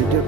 Video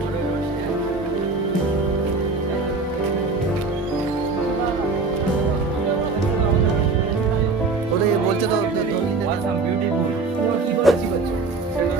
ওদের বলছে তো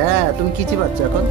হ্যাঁ তুমি কি চিবাচ্ছ এখন?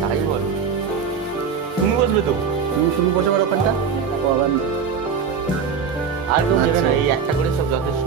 তাই বলো, তুমি বসবে তো? তুমি বসে পারো ওখানটা। ও আবার আর কেউ নেবে না, আচ্ছা। এই একটা করে সব যথেষ্ট।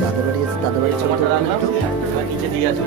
দাদা বাড়ি এসে দাদা বাড়ি ছবি তোমারটা তুলবেন রাখলাম, একটু। এবার নিচে দিয়ে আসো।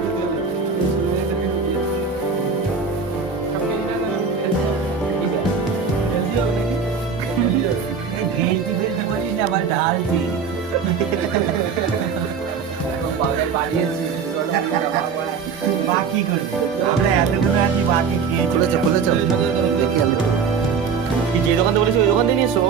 বাকি করি আমরা এতগুলো আছি, বাকি খেয়েছি। খুলেছো খুলেছো দেখি আমি একটু। কি যে দোকানতে বলেছি ওই দোকান থেকে নিয়ে এসো।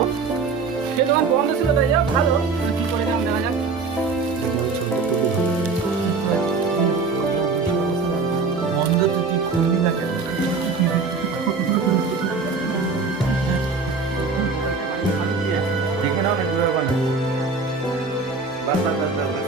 সে দোকান বন্ধ ছিল, তাই যাও ভালো কি করে দাম দেখা যাক। তোমার ছবিটা তুলি। বন্ধ তো তুই খুললি না কেন? দেখে নাও না কিভাবে বানাচ্ছি। বাস বাস বাস বাস বাস।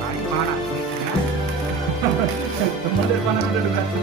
বাড়ি ভাড়া হ্যাঁ তোমাদের বানানোটা ঢুকাচ্ছে।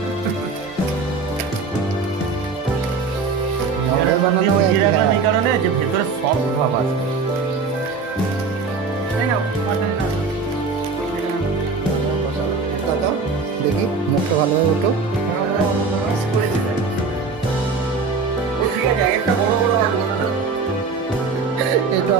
আমাদের বানানো দিয়ে একই, রাখলাম হ্যাঁ। এই কারণে যে ভেতরে সফট ভাব আছে। এই নাও পাঠাই নাও। তাকাও দেখি মুখটা ভালোভাবে ওঠো। ও ঠিক আছে, একটা বড় বড় আছে না? এটা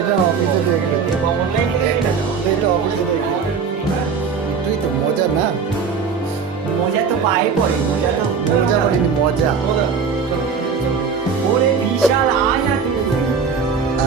এটা অফিসে দেখবে, অনলাইন থেকে এটা নাও। এটা অফিসে দেখবে। তুই তো মজা না, মজা তো পায়ে পড়ে, মজা তো মজা করিনি মজা। ওরে বিশাল আয় না তুই।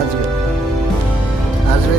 আসবে আসবে।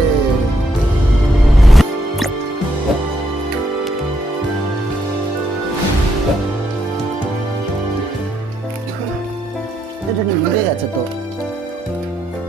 এটা নিভে গেছে তো,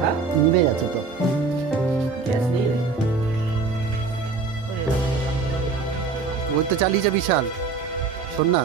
হ্যাঁ নিভে গেছে তো। গ্যাস নেই রে। ওই তো চালিয়েছে বিশাল। শোন না,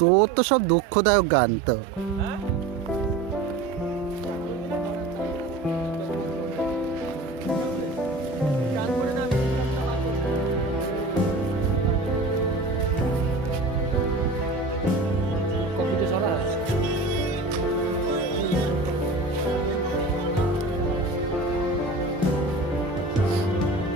তোর তো সব দুঃখদায়ক গান তো। কপিতে চলা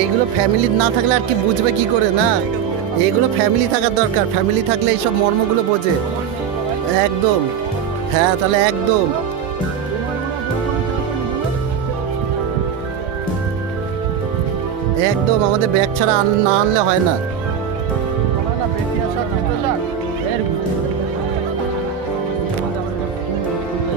এইগুলো ফ্যামিলি না থাকলে আর কি বুঝবে কি করে না? এইগুলো ফ্যামিলি থাকার দরকার, ফ্যামিলি থাকলে এইসব মর্মগুলো বোঝে একদম। হ্যাঁ তাহলে একদম একদম আমাদের ব্যাগ ছাড়া না আনলে হয় না।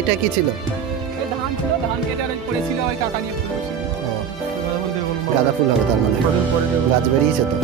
এটা কি ছিল? এই ধান ছিল, ধান কেটে আর পড়েছিল ওই কাকা নিয়ে ফুল বসিয়ে। ও, গাঁদা ফুল হবে তার মানে। গাছ বেরিয়েছে তো,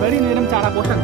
বেরিয়ে এরকম চারা বসান।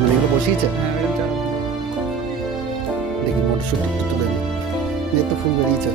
মানে এগুলো বসিয়েছে। হ্যাঁ এরকম চারা। দেখি মটরশুটি একটু তুলে নিই, এই তো ফুল বেরিয়েছে।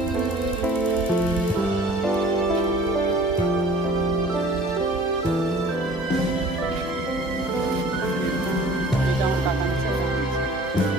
এটা আমার কাকা নিচে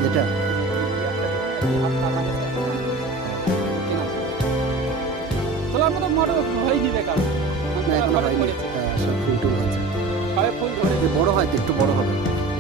এটা তোলার মতো মোটর হয়নি বেকার। না এখনো হয়নি, হ্যাঁ, সব ফুল টুল আছে। সবাই ফুল ধরে এই বড় হয় তো, একটু বড় হবে।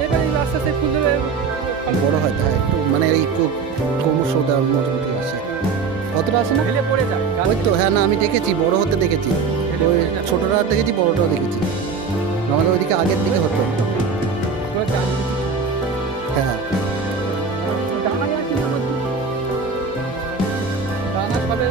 এবার এই আস্তে আস্তে ফুল দেবে। বড় হয় তো, হ্যাঁ একটু মানে এই ক্রমশ দেওয়ার মোটামুটি আসে। কতটা আসে না? ফেলে পড়ে যায়। ওই তো, হ্যাঁ না আমি দেখেছি বড় হতে দেখেছি, ওই ছোটটাও দেখেছি বড়টাও দেখেছি। আমাদের ওইদিকে আগের দিকে হতো। হ্যাঁ দানা আর কি নাম আছে? দানা খাবে,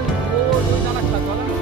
ওই দানা খাবে বলো না?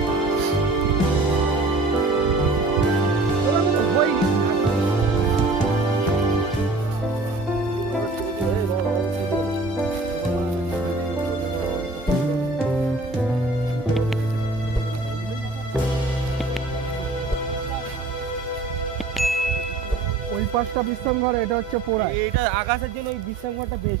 পাঁচটা বিশ্রাম ঘর, এটা হচ্ছে পোড়ায়। এটা আকাশের জন্য ওই বিশ্রাম ঘরটা বেশ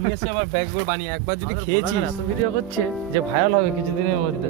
নিয়ে এসে আবার ব্যাগ করে বানিয়ে একবার যদি খেয়েছিস ভিডিও করছে যে ভাইরাল হবে কিছুদিনের মধ্যে।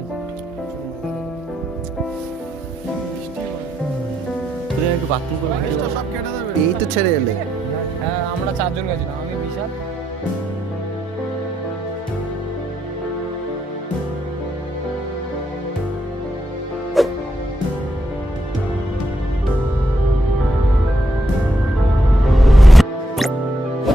তোদের একটু বাথরুম করে এই তো ছেড়ে এলে। হ্যাঁ আমরা 4 জন গেছিলাম, আমি বিশাল।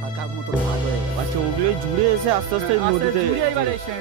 শাখার মতো ভাগ হয়ে গেছে। আচ্ছা ওগুলো জুড়ে এসে আস্তে আস্তে নদীতে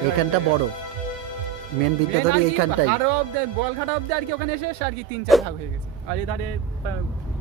এখানটা বড়, মেন বিদ্যাধরী এইখানটাই। বলঘাটা অব্দি আর কি ওখানে এসে আর কি 3-4 ভাগ হয়ে গেছে, আর এধারে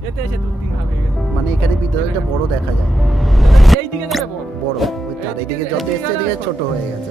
এতে এসে 2-3 ভাগ হয়ে গেছে। মানে এখানে বিদ্যাধরীটা বড় দেখা যায়, এই দিকে যাবে বড় বড়। ওই তার এইদিকে যত এসছে এদিকে ছোট হয়ে গেছে।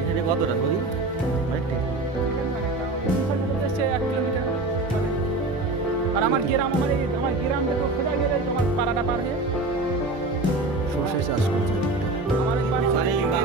এখানে কতটা নদী অনেকটাই। এসছে 1 কিলোমিটার। আর আমার গ্রাম, আমার গ্রাম থেকে খোঁজা গেলে তোমার পাড়াটা পার হয়ে সর্ষে চাষ করছে। আমার একবার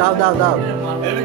দাও দাও দাও,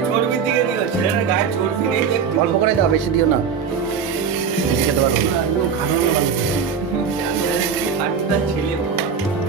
চর্বির দিকে দিও, ছেলেটার গায়ে চর্বি নেই। অল্প করে দাও, বেশি দিও না, খেতে পারবো না। আটটা ছেলে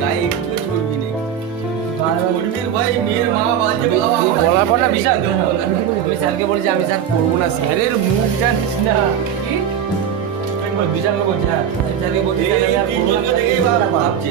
গায়ে একটু চর্বি নেই। চর্বির ভাই মেয়ের মা বলছে বাবা বলার পর না বিশাল, আমি স্যারকে বলেছি আমি স্যার করবো না, স্যারের মুখ জানিস না কি বিশালকে বলছি। হ্যাঁ স্যারকে বলছি স্যার আমি আর করবো না। দেখেই ভাবছে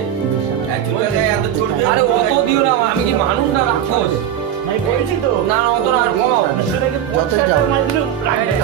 একজনের গায়ে এত চর্বি। আরে অত দিও না, আমি কি মানুষ না রাক্ষস? না অত না, আর কমাও। যতই যাও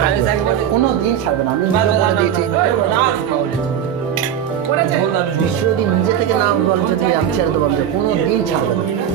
আমি স্যারকে বলছি কোনো দিন ছাড়বে না, আমি নিজে বলে দিয়েছি। বিশ্বদি নিজে থেকে না বল, যদি আমি ছেড়ে দেবো, আমি কোনো দিন ছাড়বে না।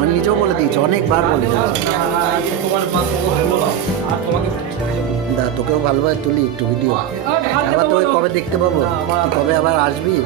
আমি নিজেও বলে দিয়েছি, অনেকবার বলে দিয়েছি। দা তোকেও ভালোভাবে তুলি একটু ভিডিও, আবার তোকে কবে দেখতে পাবো, তুই কবে আবার আসবি?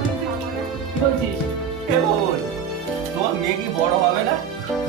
তোমার মেয়ে কি বড় হবে না?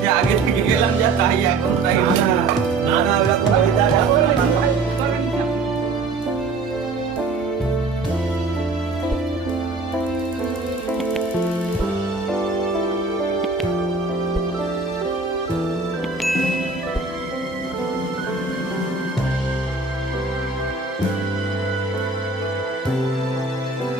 যে আগে থেকে গেলাম যা তাই এখন তাই না না ওরকম হয়ে যায়।